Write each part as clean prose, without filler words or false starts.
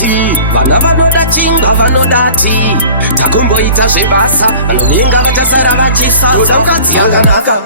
vanodati vana vanodati vanodati takumboita zvebasa vanovenga vachasara vachisa ndoda mukadzi yakanaka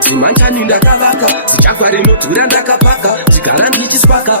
dzimanjani ndakavaka dzichagwa rinodhura ndakapaka chigara ndichiswaka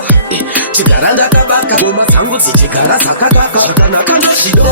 chigara ndakabaka ngoma dzangu dzichigara dzakakaka zvakanaka ndozvida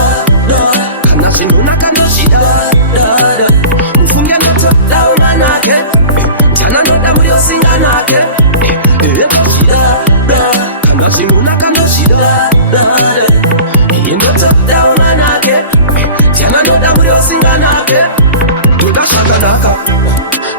kana zvinonaka ndozvida mufunge ndotodawo manake jana ndoda muri osinganake kana zvinonaka ndozvida ndotodawo manake jana ndoda muri osinganake ndoda zvakanaka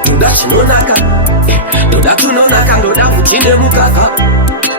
ndoda zvinonaka ndoda tunonaka ndoda kutine mukaka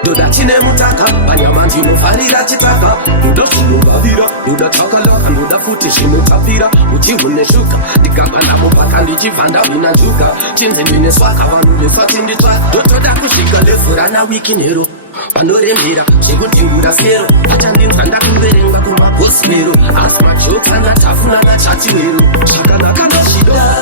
ndoda tine mutaka panyama ndinofarira chitaka ndoda zvinobvavira ndoda takalaka ndoda kuti zvinotapira uti une shuka ndikamba namupaka ndichibva ndavina njuka chinzi ndine swaka vanhu veswati nditsvaka ndotoda kusvika levhura nawiki nero panorembera zvekudhingura sero achandinzwa ndakuverengwa kumagospero asi majoka ndatafuna ngachati wero zvakanaka ndozvida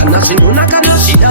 kana zvinonaka ndozvida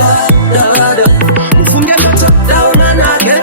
mufunge ndotodawo manake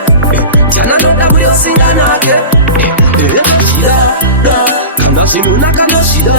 jana ndoda muri osinganake kana zvinonaka ndozvida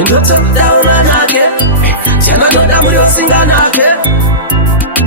ndotodawo manake jana ndoda muri osinganake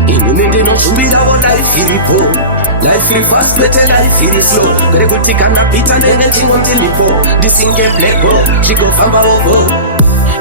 inini ndinozvumirawo life iripo life iri fast bete life iri slow kuri kuti kana pita ndenge chingo ndilipo ndisinge blackbo zvigofambawogo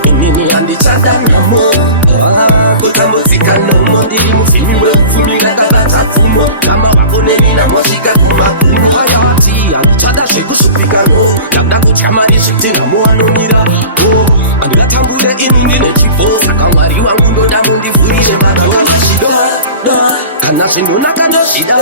inini handichada namo kutambudzika nomo ndiri mufimi weupfumi ngakabata pfumo kama wako neni namosvika kumagumo ayati handichada zvekusvupikano ndakuda kutya mari zvitiramo anomira handingatambure inini nechifo saka mwari wangu ndoda mundivhurire madoashida kana zvinonaka ndozvida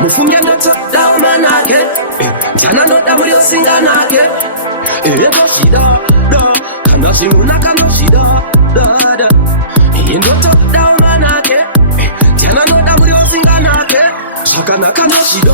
mufunge ndotodawo manake jana ndoda muri osinganake ndozvida kana zvinonaka ndozvida ndotodawo manake jana ndoda muri osinganake zvakanaka ndozvida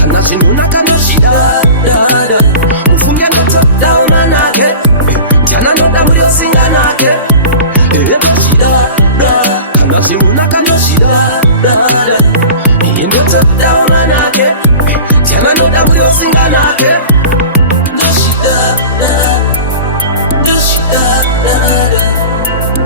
kana zvinonaka ndozvida mufunge ndotodawo manake jana ndoda muri osinganake ndozvida kana zvinonaka ndozvida ndotodawo manake jana ndoda muri osinganake ndozvida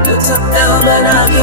ndotodawo manake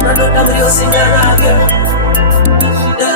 jana ndoda muri osinganake ndozvida